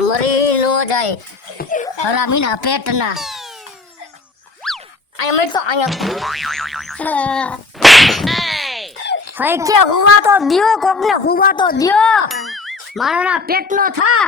મરી નો જાય હરામીના પેટના આય મત તો આય હે કે હુવા તો દિયો કોકને હુવા તો દિયો મારાના પેટનો થા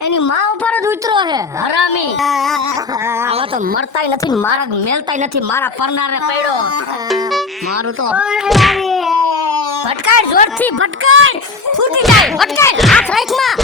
એની માં ઉપર જ ઉતરો હે હરામી આવા તો મરતાય નથી મારા મેલતાય નથી મારા પરનારે પડ્યો મારું તો ભટકાય જોરથી ભટકાય ફૂટી જાય ભટકાય હાથ રાખમાં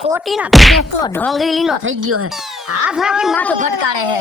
ખોટીના પેટનો ઢોંગીલીનો થઈ ગયો હે હાથ રાખીને માથું ભટકાડે હે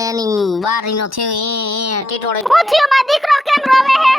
એની બારીનો છે એ ટીટોડે પૂછ્યો માં દીકરો કેમ રોવે હે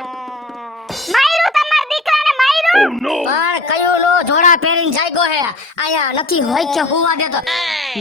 માયરું તમાર દીકરાને માયરું પણ કયો લો જોડા પહેરીને જાયગો હે આયા નથી હોય કે હુવા દેતો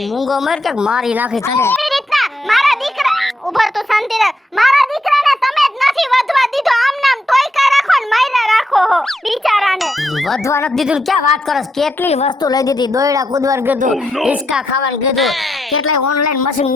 મૂંગો મર કે મારી નાખી તને એવી રીતના મારા દીકરા ઉભર તો શાંતિ રાખ મારા દીકરાને તમે જ નથી વધવા દીધો આમ નામ તોય કા રાખો ને માયરા રાખો હો બિચારાને વધવા નથી દીધું ક્યાં વાત કરસ કેટલી વસ્તુ લઈ દીધી દોયડા કૂદવાનું કીધું હિસકા ખાવાનું કીધું કેટલાય ઓનલાઈન મશીન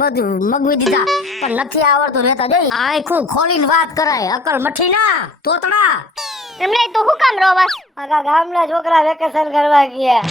મગવી દીધા પણ નથી આવડતું રહેતા જોઈ આંખું ખોલીને વાત કરાય અકલ મઠી ના તોતડા એમને તું હું કામ રોવસ આખા ગામના છોકરા વેકેશન કરવા ગયા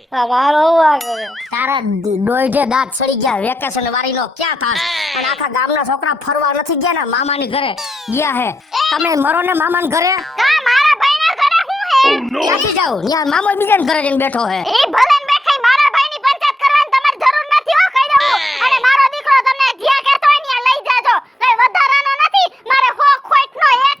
હા મારો આ કરે તારા ડોયઢે દાંત સડી ગયા વેકેશન વાળીનો ક્યાં થાસ અને આખા ગામના છોકરા ફરવા નથી ગયા ને મામાની ઘરે ગયા હે તમે મરો ને મામાના ઘરે કા મારા ભાઈના ઘરે હું હે ક્યાંથી જાવ ત્યાં મામો બીજાના ઘરે જઈને બેઠો હે એ ભલે ને બેઠે મારા ભાઈની પંચાયત કરવાની તમારે જરૂર નથી હો કહી દઉં અને મારો દીકરો તમને જ્યાં કહેતો હોય ત્યાં લઈ જાજો કઈ વધારાનો નથી મારે ખોટનો એક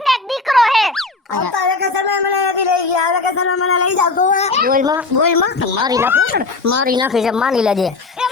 ને એક દીકરો હે આવતા વેકેશનમાં મને નથી લઈ ગયા વેકેશનમાં મને લઈ જાવ તો બોલમાં મારી નાખી છે માની લેજે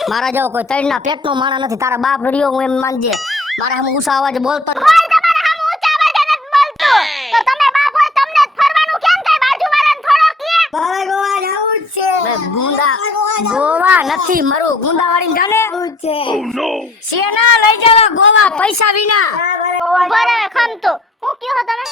મારા જેવો કોઈ તૈણના પેટનો માણા નથી તારા બાપ રડ્યો હું એમ માનજે મારે હમ ઊંચા અવાજે બોલતો કોઈ તમારે હમ ઊંચા અવાજે નથી બોલતો તો તમે બાપ હોય તમને જ ફરવાનું કેમ કઈ બાજુવાળાને થોડો કે મારે ગોવા જવું જ છે ગુંડા ગોવા નથી મરું ગુંડા વાળી જાને જવું જ છે સેના લઈ જવા ગોવા પૈસા વિના બરાબર ખમતો હું કયો તમે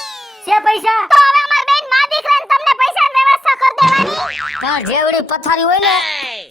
છે પૈસા તો હવે અમાર બેન માં દીકરાને તમને પૈસાની વ્યવસ્થા કરી દેવાની તાર જેવડી પથારી હોય ને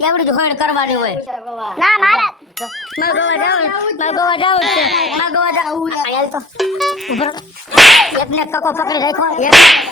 એવડી જ હોણ કરવાની હોય ના મારા માં ગોવા જાવ છે માં ગોવા જાવ આયલ તો ઉભર એકને કકો પકડી રાખો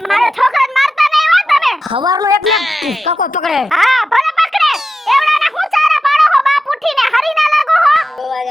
મારા છોકરાને મારતા નહીં હો તમે હવારનો એકને કકો પકડે હા ભલે પકડે એવડાના હું ચારા પાડો હો બાપ ઉઠીને હરી ના લાગો હો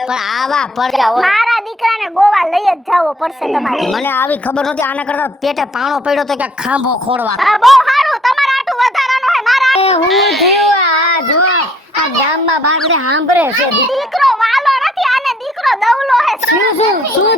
પણ આવા પડ્યા હોય મારા દીકરાને ગોવા લઈ જ જાવો પડશે તમારે મને આવી ખબર નહોતી આના કરતા પેટે પાણો પડ્યો તો કે ખાંભો ખોડવા હા બહુ સારું તમારા આટું વધારાનો હે મારા હું થયું આ જો આ ગામમાં બાગરે હાંભરે છે દીકરો વાલો નથી આને દીકરો દવલો હે શું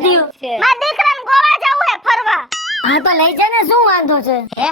થયું મારા દીકરાને ગોવા જાવું હે ફરવા હા તો લઈ જા ને શું વાંધો છે હે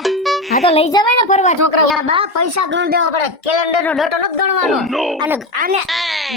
હા તો લઈ જવાય ને ફરવા છોકરા બા પૈસા ગણ દેવા પડે કેલેન્ડર નો ડેટો નથી ગણવાનો અને આને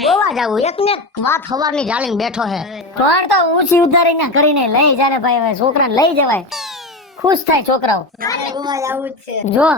ગોવા જાવું એક ને વાત હવારની જાળીને બેઠો હે ઘર તો ઊંચી ઉતારીને કરીને લઈ જાને ભાઈ હવે છોકરાને લઈ જવાય ખુશ થાય છોકરાઓ મારે ગોવા જવું જ છે જો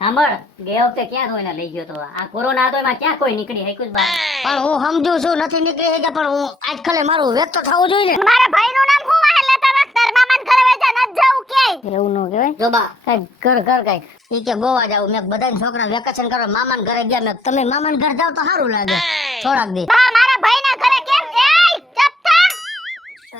સાંભળ ગયા વખતે ક્યાં કોઈને લઈ ગયો તો આ કોરોના હતો એમાં ક્યાં કોઈ નીકળી હે કુછ બાર પણ હું સમજુ છું નથી નીકળી હે પણ હું આજ ખાલે મારું વ્યક્ત થવું જોઈએ ને મારા ભાઈનું નામ હું વાહે લેતા વખતે મામાને ઘરે વઈ જા ન જાવું ક્યાંય એવું ન કહેવાય જો બા કઈ કર કઈ ઈ કે ગોવા જાવ મેં બધાને છોકરા વેકેશન કરવા મામાના ઘરે ગયા મેં તમે મામાના ઘરે જાવ તો સારું લાગે થોડાક દી બા મારા ભાઈના ઘરે કેમ એય ચપ થા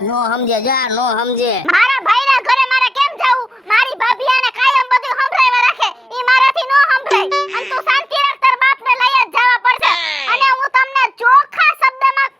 નો સમજે જા નો સમજે મારા ભાઈના ઘરે મારે કેમ જાવું મારી ભાભી આને કાયમ બધું સંભળાવ્યા રાખે ઈ મારાથી નો સંભળાય અને તું શાંતિ રાખ તાર બાપને લઈ જ જવા પડશે અને હું તમને ચોખ્ખા શબ્દમાં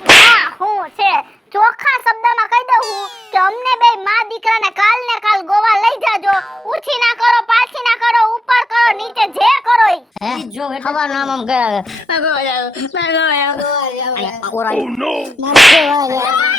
હા હું છે ચોખ્ખા શબ્દમાં કહી દઉં હું કે અમને બે માં દીકરાને કાલ ને કાલ ગોવા લઈ જાજો ઉઠી ના કરો પાછી ના કરો ઉપર કરો નીચે જે કરો ઈ હે જો ખબર નામ આમ કરે ગોવા જાવ ઓરાય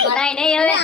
મરાય નહીં હવે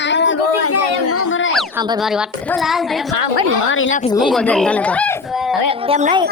હા ભાઈ મારી વાત હા ભાઈ મારી નાખીશ મૂંગો દે તને તો હવે એમ નહીં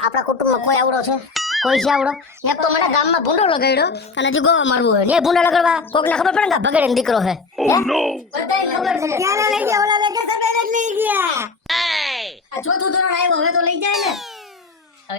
આપણા કુટુંબમાં કોઈ આવડો છે કોઈ છે આવડો એક તો મને ગામમાં ભૂંડો લગાડ્યો અને હજી ગોવા મારવું હોય ને ભૂંડો લગાડવા કોકને ખબર પડે ને ભગડે ને દીકરો હે બધાય ખબર છે ક્યારે લઈ ગયા ઓલા વેકેશન જ લઈ ગયા આ ચોથું ધોરણ આવ્યો હવે તો લઈ જાય ને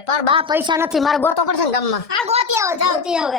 પર બા પૈસા નથી મારે ગોતો પડશે ને ગામમાં આ ગોતી આવો જાવતી આવો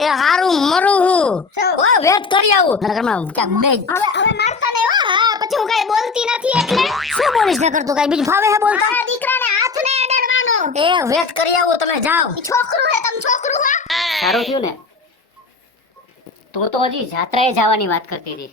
એ હારું મરું હું ઓ વેટ કરી આવું ઘરમાં ક્યાંક બે હવે મારતા નહીં હો હા પછી હું કઈ બોલતી નથી એટલે શું બોલીશ ને કરતું કઈ બીજું ફાવે હે બોલતા મારા દીકરાને હાથ ને અડવાનો એ વેટ કરી આવું તમે જાઓ છોકરું હે તમ છોકરું હો સારું થયું ને તું તો હજી જાત્રાએ જવાની વાત કરતી હતી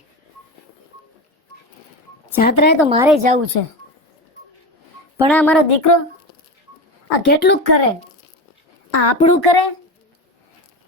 જાત્રાએ તો મારે જવું છે, પણ આ મારો દીકરો આ કેટલું કરે? આ આપણું કરે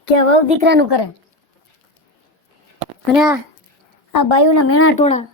કે વહુ દીકરાનું કરે? અને આ બાયુના મેણા ટોણા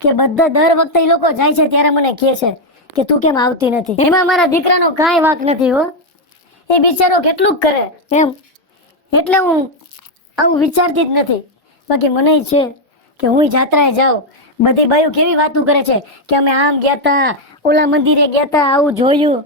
કે બધા દર વખતે એ લોકો જાય છે ત્યારે મને કહે છે કે તું કેમ આવતી નથી. એમાં મારા દીકરાનો કાંઈ વાંક નથી હો. એ બિચારો કેટલું કરે એમ, એટલે હું આવું વિચારતી જ નથી. બાકી મને છે કે હું જાત્રાએ જાઉં. બધી બાયું કેવી વાતું કરે છે કે અમે આમ ગયા તા, ઓલા મંદિરે ગયા તા, આવું જોયું.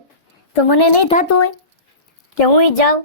તો મને નહીં થતું હોય કે હું જાઉં,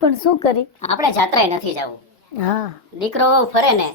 પણ શું કરી? આપણે જાત્રાએ નથી જવું. હા, દીકરો વહુ ફરે ને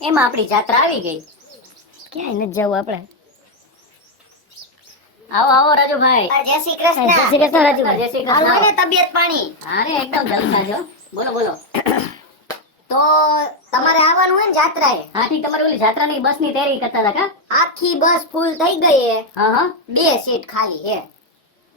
એમાં આપણી જાત્રા આવી ગઈ. ક્યાંય નથી જવું આપણે. આવો આવો રાજુભાઈ. જય શ્રી કૃષ્ણ. જય શ્રી કૃષ્ણ રાજુભાઈ. જય શ્રી હાલો ને કૃષ્ણ. તબિયત પાણી. અરે એકદમ જલસા છો. બોલો બોલો. તો તમારે આવવાનું હોય ને જાત્રાએ? હા ઠીક, તમારી ઓલી જાત્રાની બસની તૈયારી કરતા હતા કા? આખી બસ ફૂલ થઈ ગઈ હે, હા હા. 2 સીટ ખાલી હે.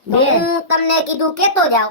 તો બે? હું તમને કીધું કેતો જાવ,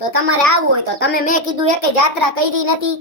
તો તમારે આવવું હોય તો તમે, મેં કીધું એકે જાત્રા કરી નથી,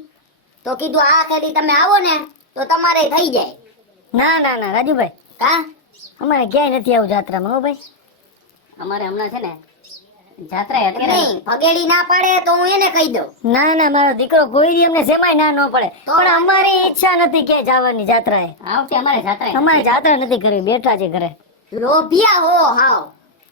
તો કીધું આ કરી તમે આવો ને તો તમારે થઈ જાય. ના ના ના રાજુભાઈ, કા અમારે ક્યાંય નથી આવું જાત્રામાં હો ભાઈ. અમારે હમણાં છે ને જાત્રા અત્યારે નહીં ભગેડી ના પાડે તો હું એને કહી દઉં. ના ના, મારો દીકરો કોઈ દી અમને સેમાય ના ન પડે, તો પણ અમારી ઈચ્છા નથી કે જવાની જાત્રાએ. આ વખતે અમારે જાત્રા અમારે જાત્રા નથી કરવી, બેઠા છે ઘરે. લોભિયા હો હાવ.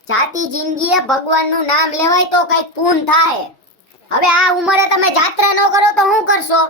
જાતિ જિંદગીએ ભગવાનનું નામ લેવાય તો કઈક પૂન થાય. હવે આ ઉંમરે તમે જાત્રા ન કરો તો શું કરશો?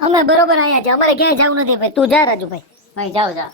અમે બરોબર અહીંયા છે, અમારે ક્યાંય જવું નથી ભાઈ. તું જા રાજુભાઈ, ભાઈ જાઓ જાઓ.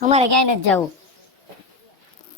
અમારે ક્યાંય નથી જવું.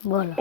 બોલો.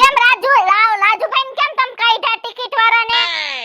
કેમ રાજુભાઈ કેમ તમ કાઢ્યા ટિકિટ વાળાને?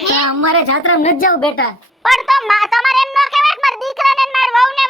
ના, અમારે જાત્રામાં નથી જવું બેટા. પણ તો તમારે એમ ન કહેવાય કે મારા દીકરાને ને મારા વહુને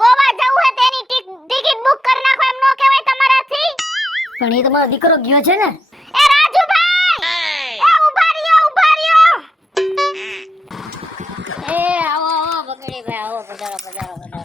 ગોવા જવું હે તેની ટિકિટ બુક કરી નાખો, એમ ન કહેવાય તમારાથી? પણ એ તો મારો દીકરો ગયો છે ને. એ રાજુભાઈ, એ ઊભા રહ્યો. એ આવો આવો બગડી ભાઈ, આવો પધારો પધારો પધારો.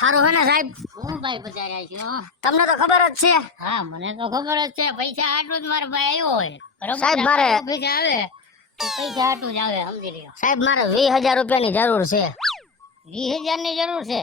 સારું હે ને સાહેબ? હું ભાઈ પધાર્યા છો. તમને તો ખબર જ છે. હા મને તો ખબર જ છે, પૈસા આટલું જ મારો ભાઈ આવ્યો હોય બરોબર. સાહેબ, મારે- ઓફિસે આવે તો પૈસા આટલું જ આવે, સમજી લ્યો. સાહેબ, મારે 20,000 રૂપિયાની જરૂર છે. 20,000 ની જરૂર છે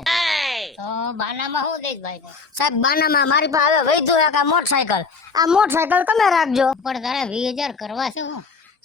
તો બાનામાં શું દઈશ ભાઈ? સાહેબ, બાનામાં મારી પાસે હવે વૈધું એક આ મોટરસાયકલ. આ મોટરસાયકલ તમે રાખજો. પણ તારે 20,000 કરવા છે હું?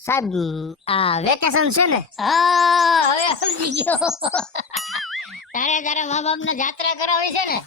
સાહેબ, આ વેકેશન છે ને. હા હવે સમજી ગયો. તારે તારા મા બાપ ને જાત્રા કરાવી છે ને?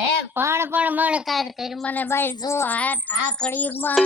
હે પણ મણ કાર કરી મને ભાઈ. જો આ કળિયુગમાં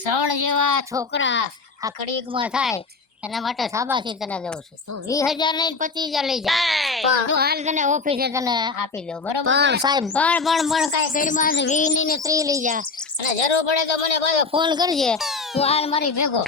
શ્રવણ જેવા છોકરા આ કળિયુગમાં થાય એના માટે સાબાથી તને દઉં છું. તું 20,000 નહીં 25,000 લઈ જા. પણ- તું હાલ તને ઓફિસે તને આપી દઉં બરોબર પણ છે? સાહેબ- પણ કાંઈ ઘરમાં 20 ની ને 30 લઈ જા, અને જરૂર પડે તો મને પાછો ફોન કરજે. તું હાલ મારી ભેગો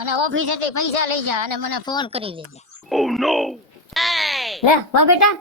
અને ઓફિસેથી પૈસા લઈ જા અને મને ફોન કરી દેજે. લે વાહ બેટા,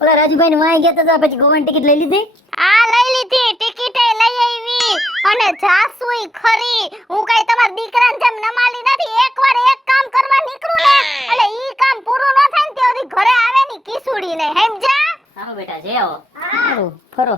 ઓલા રાજુભાઈ ને વાય ગયા તા પછી ગોવાની ટિકિટ લઈ લીધી. આ લઈ લીધી, ટિકિટે લઈ આવી અને જાસુઈ ખરી. હું કઈ તમારા દીકરાને જેમ નમાલી નથી. એકવાર એક કામ કરવા નીકળું ને એટલે ઈ કામ પૂરું ન થાય ને ત્યાં સુધી ઘરે આવે ની કીસુડી ને, સમજ્યા? હા બેટા જય આવો. સારું, ફરો.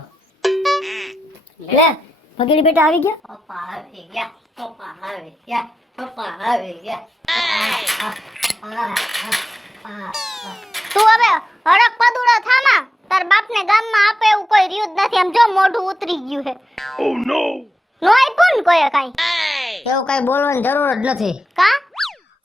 લે ભગેડી બેટા આવી ગયા. પપ્પા આવી ગયા, પપ્પા આવી ગયા, પપ્પા આવી ગયા. તું હવે હડક પદુડો થામા. તાર બાપને ગામમાં આપે એવું કોઈ રહ્યું જ નથી. એમ જો મોઢું ઉતરી ગયું છે. નો આપ્યું ને કોઈએ કાઈ? એવું કઈ બોલવાની જરૂર જ નથી. કા?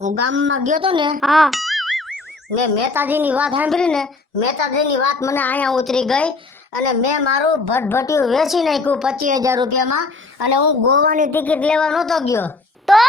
હું ગામમાં ગયો તો ને, હા. મેં મહેતાજીની વાત સાંભળી ને, મહેતાજીની વાત મને અહીંયા ઉતરી ગઈ અને મેં મારું ભટભટિયું વેચી નાખ્યું 25,000 રૂપિયામાં. અને હું ગોવાની ટિકિટ લેવા નહોતો ગયો. તો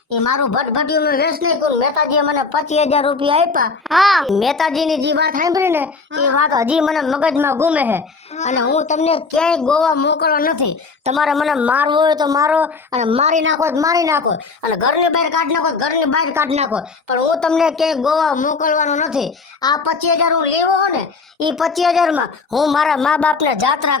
એ મારું ભટભટિયું મેં વેચ નાખ્યું. મહેતાજીએ મને 25,000 રૂપિયા આપ્યા. હા. મહેતાજીની જે વાત સાંભળી ને એ વાત હજી મને મગજમાં ગુમે છે. અને હું તમને ક્યાંય ગોવા મોકલવા નથી. તમારે મને મારવો હોય તો મારો, અને મારી નાખો તો મારી નાખો, અને ઘરની બહાર કાઢી નાખો તો ઘરની બહાર કાઢી નાખો, પણ હું તમને ક્યાંય ગોવા મોકલવાનો નથી. આ 25,000 હું લેવો હો ને, એ 25,000 માં હું મારા મા બાપને જાત્રા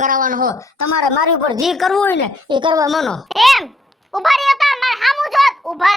કરાવવાનો હો. તમારે મારી ઉપર જે કરવું હોય ને એ કરવા માનો. એમ ઉભા રહ્યો તો માર હામું જો. ઉભા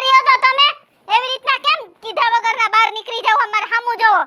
રહ્યો તો તમે એવી રીતના કેમ કીધા વગરના બહાર નીકળી જાવ? માર હામું જોવો.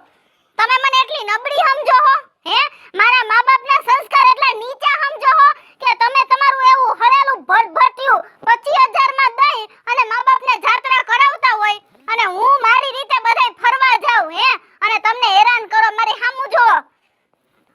તમે મને એટલી નબળી સમજો હો? હે, મારા મા બાપના સંસ્કાર એટલા નીચા સમજો હો કે તમે તમારું એવું હરેલું ભટભટિયું 25,000 માં દઈ અને મા બાપને જાત્રા કરાવતા હોય અને હું મારી રીતે બધાય ફરવા જાઉં હે, અને તમને હેરાન કરો? મારી હામું જોવો.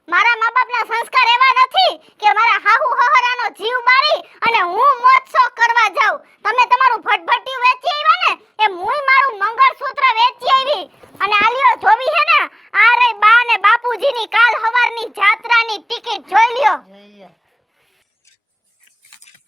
મારા મા બાપના સંસ્કાર એવા નથી નથી કે મારા હાહુ હહરાનો જીવ બાળી અને હું મોજશોખ કરવા જાઉં. તમે તમારું ભટભટિયું વેચી આવ્યા ને એ મુય મારું મંગળસૂત્ર વેચી આવી અને આલિયો જોવી હે ને આ રે બા ને બાપુજીની કાલ હવારની જાત્રાની ટિકિટ જોઈ લ્યો.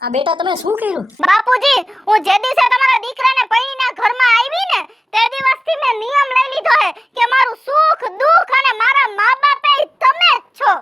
આ બેટા તમે શું કર્યું? બાપુજી હું જે દિવસે તમારા દીકરાને પૈણીના ઘરમાં આવી ને તે દિવસથી મેં નિયમ લઈ લીધો હે કે મારું સુખ દુઃખ અને મારા મા બાપે તમે જ છો.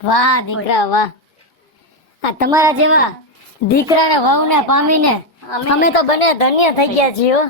વાહ દીકરા વાહ. આ તમારા જેવા દીકરાને વહુને પામીને અમે તો બને ધન્ય થઈ ગયા છીએ હો.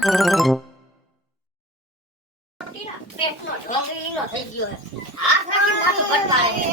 પેટનો ઢોંગળીનો થઈ ગયો હે. હાથ રાખીને માથું ફટકારે છે.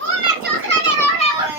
હું મારા છોકરાને રોવડાવું.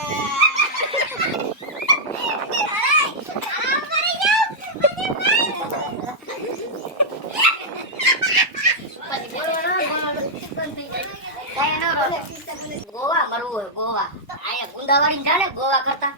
ગોવા મરવું હોય ગોવા આયા ગુંદાવાડી જાણે ગોવા કરતા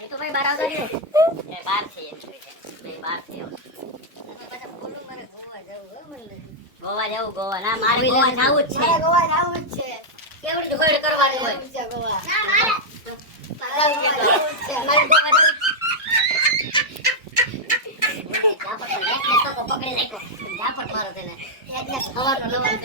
એ તો ભાઈ બાર આવતા રહ્યો એ બાર છે એ બાર છે પાછા બોલું મારે ગોવા જવું હો મને ગોવા જવું ગોવા ના મારે ગોવા જવું જ છે ગોવા જવું જ છે કેવડી જોડ કરવાની હોય ગોવા ના મારે મારે ગોવા જવું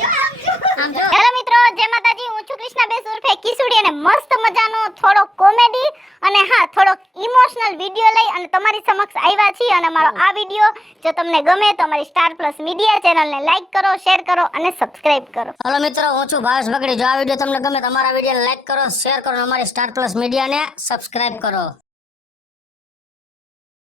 હેલો મિત્રો, જય માતાજી. હું છું કૃષ્ણાબેન ઉર્ફે કિસુડી અને મસ્ત મજાનો થોડો કોમેડી અને હા થોડો ઇમોશનલ વિડિયો લઈ અને તમારી સમક્ષ આવ્યા છીએ અને મારો આ વિડિયો જો તમને ગમે તો અમારી સ્ટાર પ્લસ મીડિયા ચેનલને લાઈક કરો, શેર કરો અને સબસ્ક્રાઇબ કરો. હાલો મિત્રો, હું છું ભાવેશ બગડી. જો આ વિડીયો તમને ગમે તો અમારા વિડીયોને લાઈક કરો, શેર કરો અને અમારી સ્ટાર પ્લસ મીડિયાને સબસ્ક્રાઇબ કરો.